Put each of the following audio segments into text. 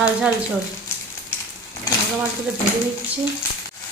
ঝাল ঝাল ঝোল। মোরলা মাছগুলো ভেজে নিচ্ছি,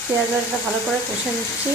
পেঁয়াজ আলুটা ভালো করে কষে নিচ্ছি।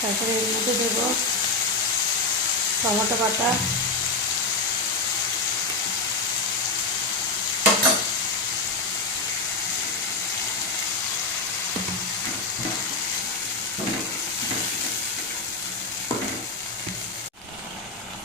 তারপরে এর মধ্যে দেবো টমেটো বাটা,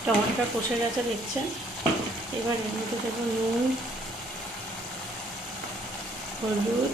টমেটোটা কষে গেছে দেখছেন। এবার এর মধ্যে দেবো নুন, হলুদ,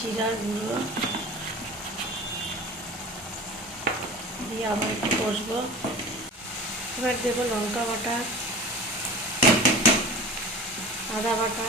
জিরার গুঁড়ো দিয়ে আবার একটু কষবো। এবার দেবো লঙ্কা বাটা, আদা বাটা,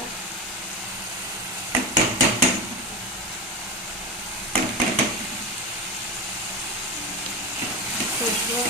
কষবো।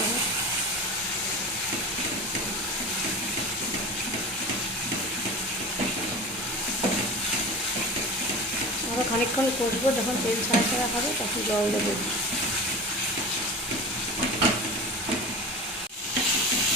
আবার খানিকক্ষণ কষবো, যখন তেল ছাড়া ছাড়া হবে তখন জল দেবো।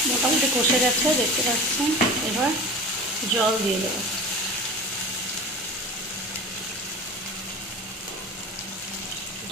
মোটামুটি কষে গেছে দেখতে পাচ্ছেন। এবার জল দিয়ে দেবো।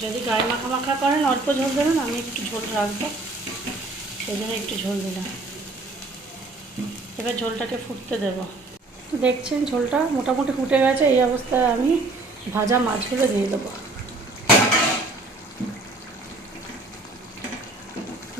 যদি গায়ে মাখা মাখা করেন অল্প ঝোল দেবেন, আমি একটু ঝোল রাখবো সেই জন্য একটু ঝোল দিলাম। এবার ঝোলটাকে ফুটতে দেব। দেখছেন ঝোলটা মোটামুটি ফুটে গেছে। এই অবস্থায় আমি ভাজা মাছগুলো দিয়ে দেবো।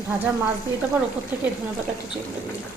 ভাজা মাছ দিয়ে দেবো আর ওপর থেকে ধনেপাতা কুচি দিয়ে দেবো।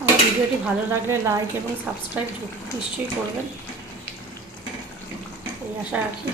আমার ভিডিওটি ভালো লাগলে লাইক এবং সাবস্ক্রাইব নিশ্চয়ই করবেন, এই আশা রাখি।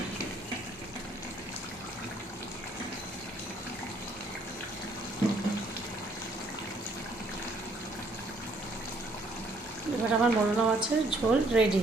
এবার আমার মোরলা মাছের ঝোল রেডি।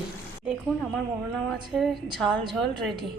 দেখুন আমার মোরলা মাছের ঝাল ঝোল রেডি।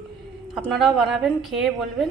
আপনারাও বানাবেন, খেয়ে বলবেন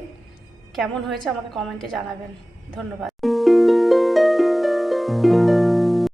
কেমন হয়েছে, আমাকে কমেন্টে জানাবেন। ধন্যবাদ।